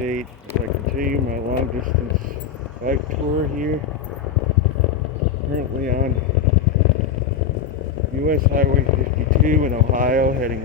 update as I continue my long distance bike tour here. Currently on US Highway 52 in Ohio, heading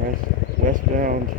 westbound.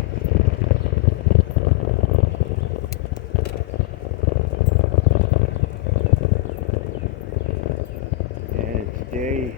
And it's day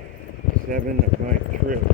7 of my trip.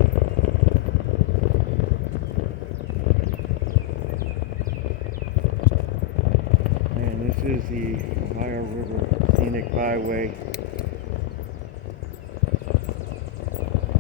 This is the Ohio River Scenic Byway.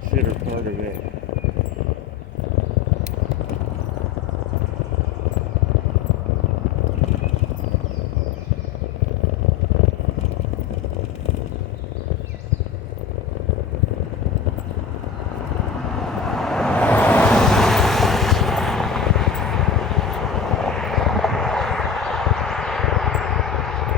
Consider part of it.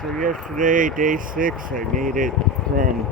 So yesterday, day 6, I made it from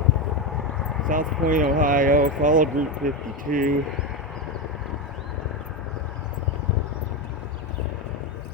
South Point, Ohio, followed Route 52,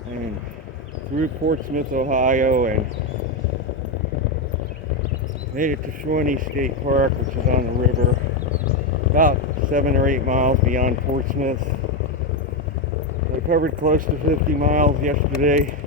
and through Portsmouth, Ohio, and made it to Shawnee State Park, which is on the river, about 7 or 8 miles beyond Portsmouth. So I covered close to 50 miles yesterday.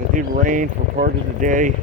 It did rain for part of the day,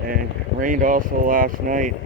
and rained also last night.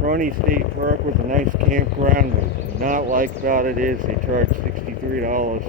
Shawnee State Park was a nice campground. What I did not like about it is they charge $63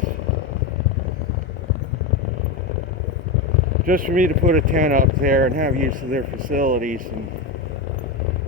just for me to put a tent up there and have use of their facilities. And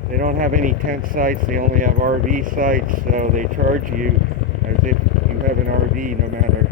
they don't have any tent sites, they only have RV sites, so they charge you as if you have an RV, no matter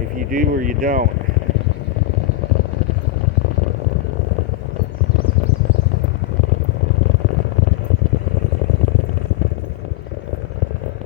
if you do or you don't.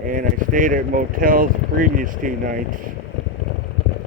And I stayed at motels the previous 2 nights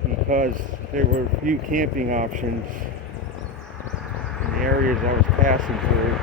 because there were few camping options in the areas I was passing through.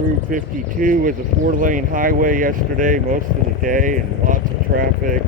Route 52 was a 4-lane highway yesterday, most of the day, and lots of traffic.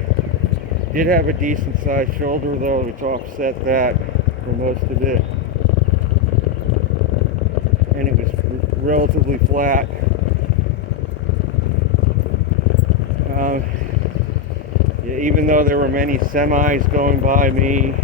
Did have a decent sized shoulder though, which offset that for most of it. And it was relatively flat. Yeah, even though there were many semis going by me,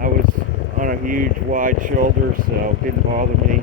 I was on a huge wide shoulder, so it didn't bother me.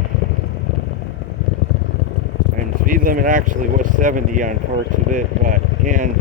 And the speed limit actually was 70 on parts of it, but again,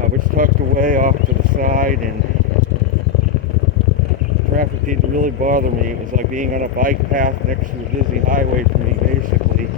I was tucked away off to the side and traffic didn't really bother me. It was like being on a bike path next to a busy highway for me, basically.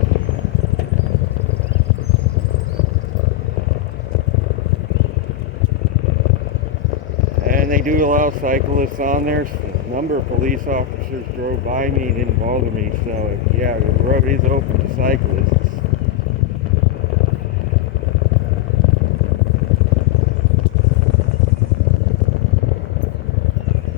And they do allow cyclists on there. A number of police officers drove by me and didn't bother me, so yeah, the road is open to cyclists.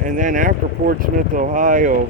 And then after Portsmouth, Ohio,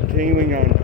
continuing on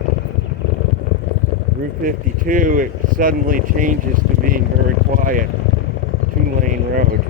Route 52, it suddenly changes to being very quiet, 2-lane road.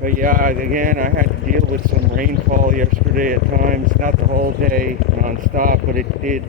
But yeah, again, I had to deal with some rainfall yesterday at times, not the whole day non-stop, but it did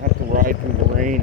have to ride through the rain.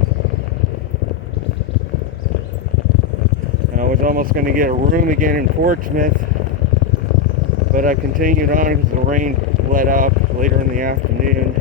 And I was almost going to get a room again in Portsmouth, but I continued on because the rain let up later in the afternoon.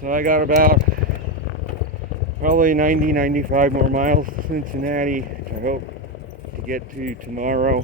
So I got about probably 90-95 more miles to Cincinnati, which I hope to get to tomorrow.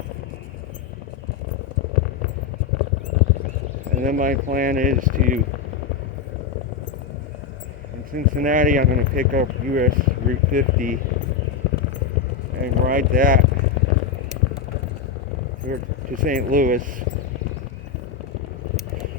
And then my plan is to, in Cincinnati, I'm going to pick up US Route 50 and ride that to St. Louis.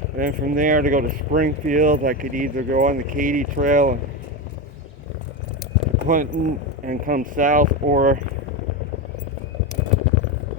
And then from there to go to Springfield, I could either go on the Katy Trail to Clinton and come south, or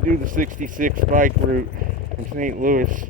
do the 66 bike route from St. Louis.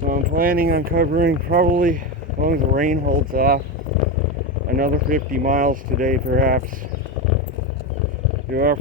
So I'm planning on covering, probably, as long as the rain holds off, another 50 miles today perhaps. There are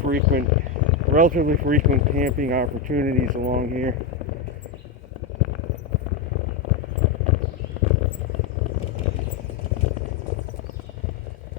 relatively frequent camping opportunities along here.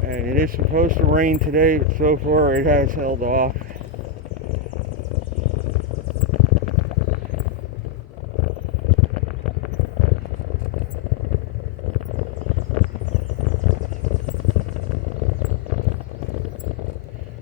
And it is supposed to rain today, but so far it has held off.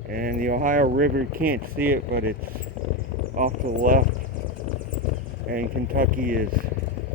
And the Ohio River, you can't see it, but it's off to the left. And Kentucky is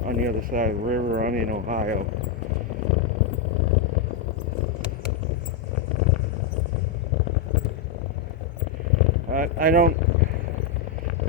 on the other side of the river. I'm in Ohio.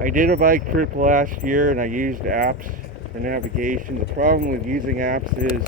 I did a bike trip last year and I used apps for navigation. The problem with using apps is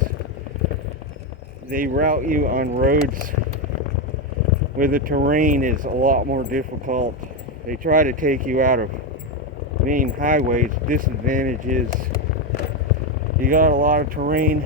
they route you on roads where the terrain is a lot more difficult. They try to take you out of main highways. Disadvantage is you got a lot of terrain,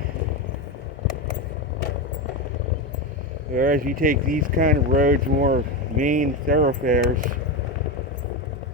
whereas you take these kind of roads, more main thoroughfares,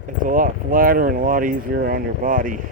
it's a lot flatter and a lot easier on your body.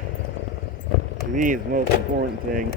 To me, is the most important thing.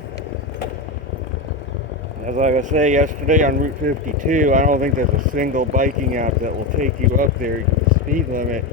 As I was saying yesterday on Route 52, I don't think there's a single biking app that will take you up there. The speed limit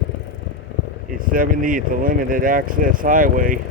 is 70. It's a limited access highway,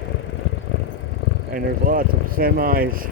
and there's lots of semis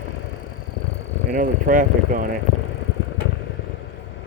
and other traffic on it.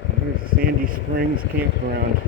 And here's Sandy Springs Campground.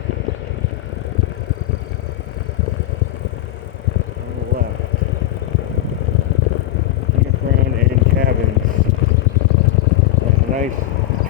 Nice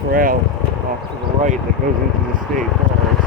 trail off to the right that goes into the state forest.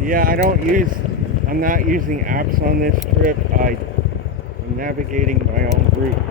Yeah, I'm not using apps on this trip. I'm navigating my own route.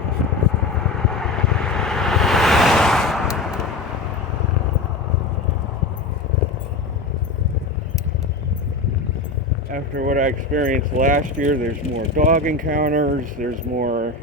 After what I experienced last year, there's more dog encounters, there's more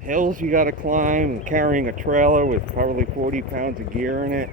hills you gotta climb, carrying a trailer with probably 40 pounds of gear in it,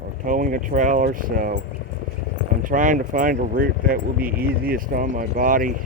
or towing a trailer. So I'm trying to find a route that will be easiest on my body.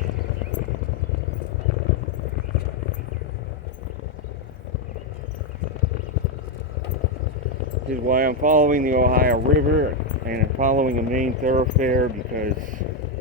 This is why I'm following the Ohio River and I'm following a main thoroughfare, because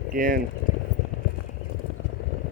again,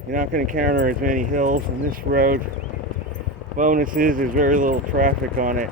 you're not going to encounter as many hills on this road. Bonus is there's very little traffic on it.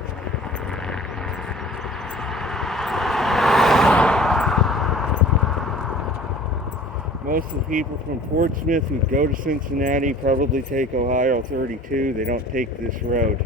Most of the people from Portsmouth who go to Cincinnati probably take Ohio 32. They don't take this road.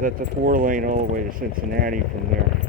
That's a 4-lane all the way to Cincinnati from there.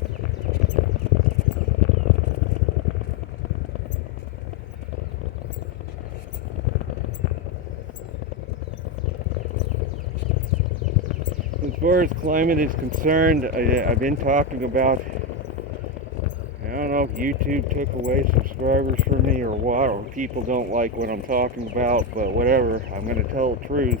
As far as climate is concerned, I've been talking about, I don't know if YouTube took away subscribers from me or what, or people don't like what I'm talking about, but whatever, I'm going to tell the truth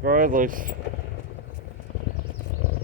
regardless.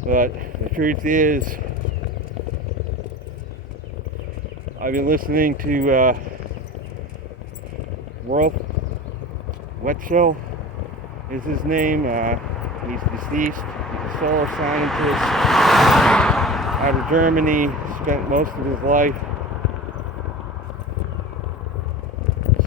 But the truth is, I've been listening to World Wetzel is his name. He's deceased. He's a solar scientist out of Germany. Spent most of his life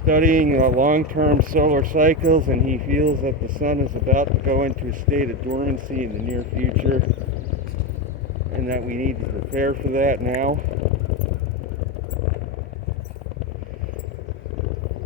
studying long-term solar cycles, and he feels that the sun is about to go into a state of dormancy in the near future, and that we need to prepare for that now.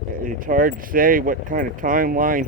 It's hard to say what kind of timeline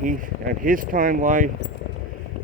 his timeline,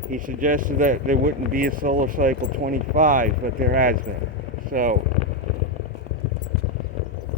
he suggested that there wouldn't be a solar cycle 25, but there has been. So,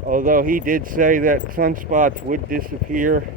although he did say that sunspots would disappear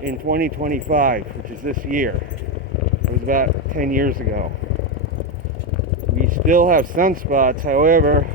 in 2025, which is this year, it was about 10 years ago. We still have sunspots, however,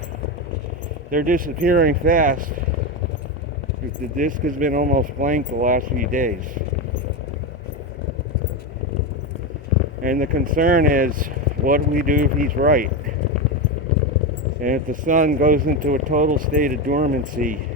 they're disappearing fast. The disk has been almost blank the last few days. And the concern is, what do we do if he's right? And if the sun goes into a total state of dormancy,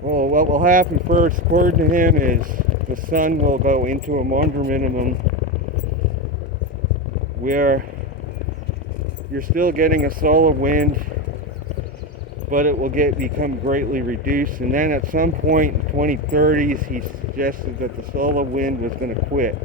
well, what will happen first, according to him, is the sun will go into a Maunder minimum where you're still getting a solar wind, but it will become greatly reduced. And then at some point in the 2030s, he suggested that the solar wind was going to quit.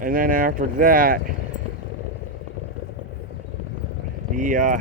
And then after that, the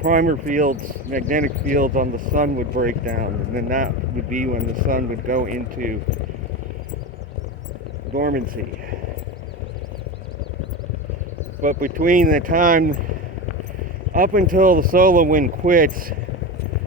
primer fields, magnetic fields on the sun would break down, and then that would be when the sun would go into dormancy. But between the time up until the solar wind quits,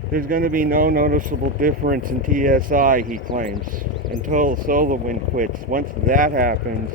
there's going to be no noticeable difference in TSI, he claims, until the solar wind quits. Once that happens,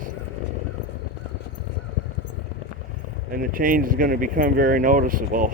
and the change is going to become very noticeable.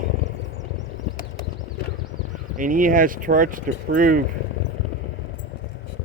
And he has charts to prove.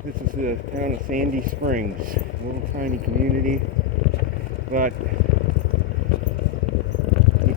This is the town of Sandy Springs, a little tiny community, but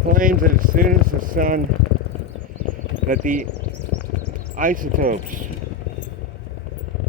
claims that as soon as the sun, that the isotopes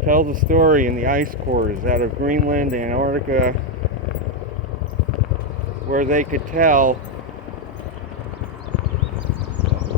tell the story in the ice cores out of Greenland, Antarctica, where they could tell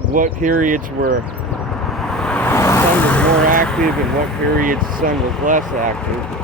what periods were the sun was more active and what periods the sun was less active.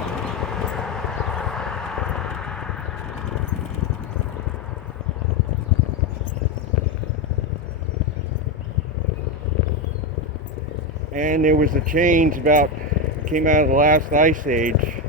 And there was a change came out of the last ice age.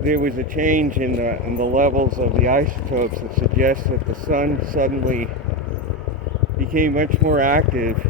There was a change in the levels of the isotopes that suggests that the sun suddenly became much more active,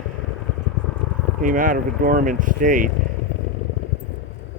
came out of a dormant state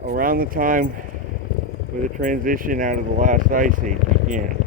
around the time where the transition out of the last ice age began.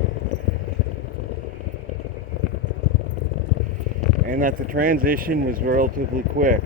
And that the transition was relatively quick.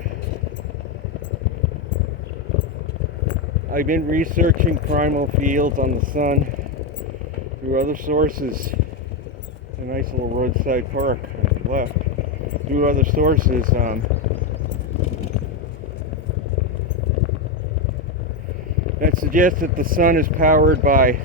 I've been researching primal fields on the sun through other sources. A nice little roadside park on the left. Through other sources, that suggests that the sun is powered by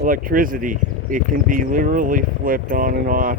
electricity. It can be literally flipped on and off.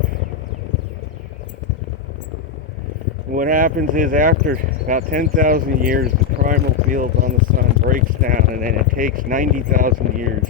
What happens is, after about 10,000 years, the primal field on the sun breaks down, and then it takes 90,000 years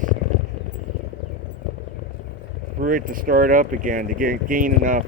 for it to start up again, to gain enough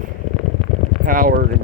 power to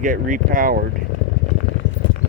get repowered.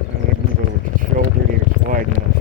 I'm going to move over to the shoulder here, it's wide enough.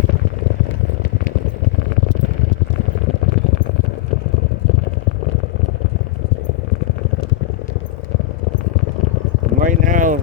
Right now,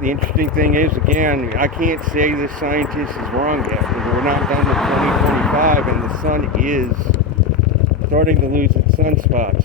the interesting thing is, again, I can't say this scientist is wrong yet, because we're not done with 2025, and the sun is starting to lose its sunspots.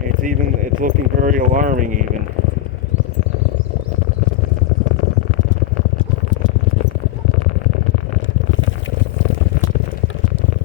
It's looking very alarming even.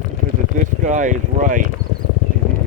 Because if this guy is right,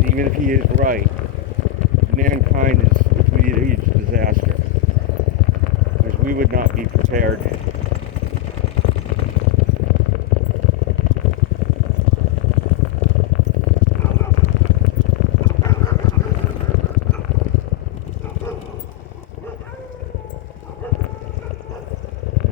even if he is right, mankind is a huge disaster. Because we would not be prepared.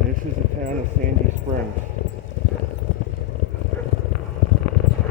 This is the town of Sandy Springs.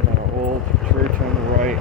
Got our old church on the right.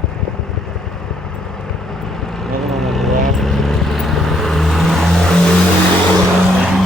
Another one on the left.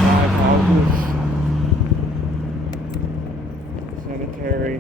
5 houses. Cemetery.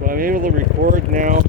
I'm able to record now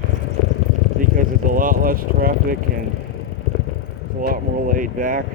because it's a lot less traffic and it's a lot more laid back.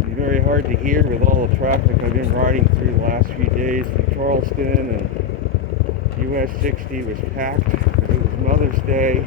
It's very hard to hear with all the traffic I've been riding through the last few days. In Charleston and US 60 was packed because it was Mother's Day.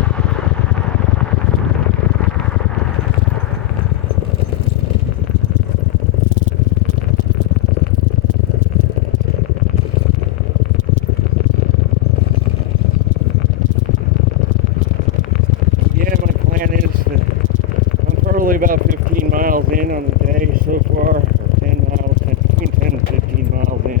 About 15 miles in on the day so far, or 10 miles, between 10 and 15 miles in.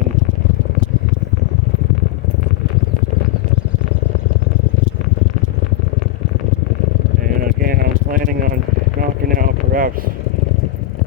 And again, I'm planning on knocking out perhaps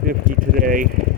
50 today.